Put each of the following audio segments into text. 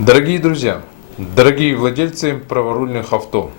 Дорогие друзья, дорогие владельцы праворульных авто,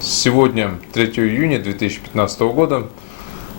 сегодня 3 июня 2015 года,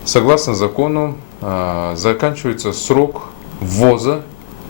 согласно закону, заканчивается срок ввоза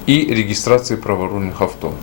и регистрации праворульных авто.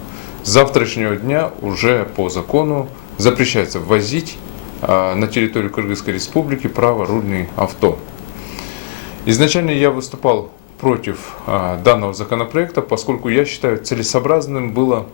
С завтрашнего дня уже по закону запрещается ввозить на территорию Кыргызской Республики праворульные авто. Изначально я выступал против данного законопроекта, поскольку я считаю целесообразным было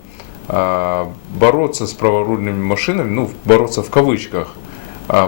бороться с праворульными машинами, бороться в кавычках,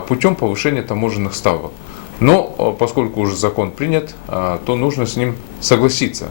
путем повышения таможенных ставок. Но поскольку уже закон принят, то нужно с ним согласиться.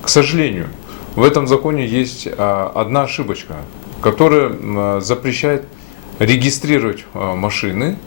К сожалению, в этом законе есть одна ошибочка, которая запрещает регистрировать машины,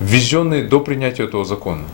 ввезенные до принятия этого закона,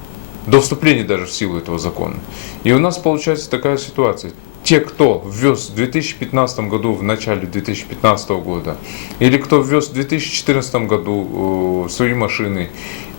до вступления даже в силу этого закона. И у нас получается такая ситуация. Те, кто ввез в 2015 году, в начале 2015 года, или кто ввез в 2014 году свои машины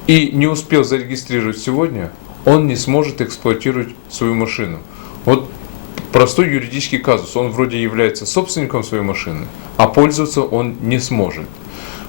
и не успел зарегистрировать сегодня, он не сможет эксплуатировать свою машину. Вот простой юридический казус. Он вроде является собственником своей машины, а пользоваться он не сможет.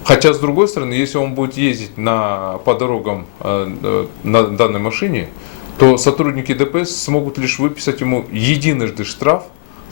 Хотя, с другой стороны, если он будет ездить по дорогам на данной машине, то сотрудники ДПС смогут лишь выписать ему единожды штраф,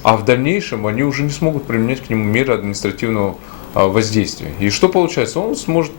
а в дальнейшем они уже не смогут применять к нему меры административного воздействия. И что получается? Он сможет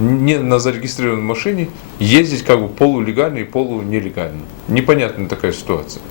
не на зарегистрированной машине ездить как бы полулегально и полунелегально. Непонятная такая ситуация.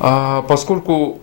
Поскольку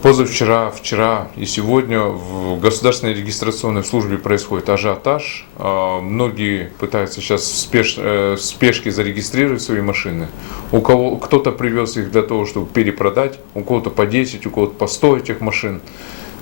позавчера, вчера и сегодня в государственной регистрационной службе происходит ажиотаж. Многие пытаются сейчас в спешке зарегистрировать свои машины. Кто-то привез их для того, чтобы перепродать, у кого-то по 10, у кого-то по 100 этих машин.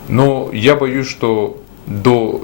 Но я боюсь, что до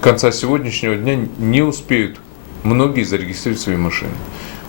конца сегодняшнего дня не успеют многие зарегистрировать свои машины.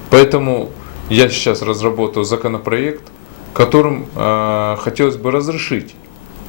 Поэтому я сейчас разработал законопроект, которым хотелось бы разрешить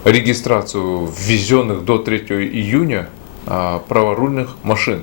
регистрацию ввезенных до 3 июня праворульных машин.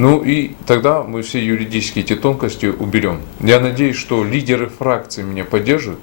И тогда мы все юридические эти тонкости уберем. Я надеюсь, что лидеры фракции меня поддержат.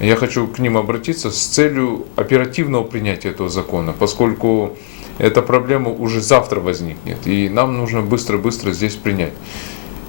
Я хочу к ним обратиться с целью оперативного принятия этого закона, поскольку эта проблема уже завтра возникнет, и нам нужно быстро-быстро здесь принять.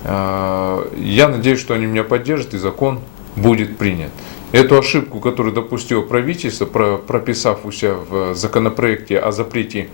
Я надеюсь, что они меня поддержат, и закон будет принят. Эту ошибку, которую допустило правительство, прописав у себя в законопроекте о запрете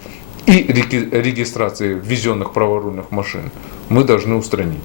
и регистрации ввезенных праворульных машин, мы должны устранить.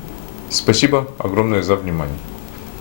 Спасибо огромное за внимание.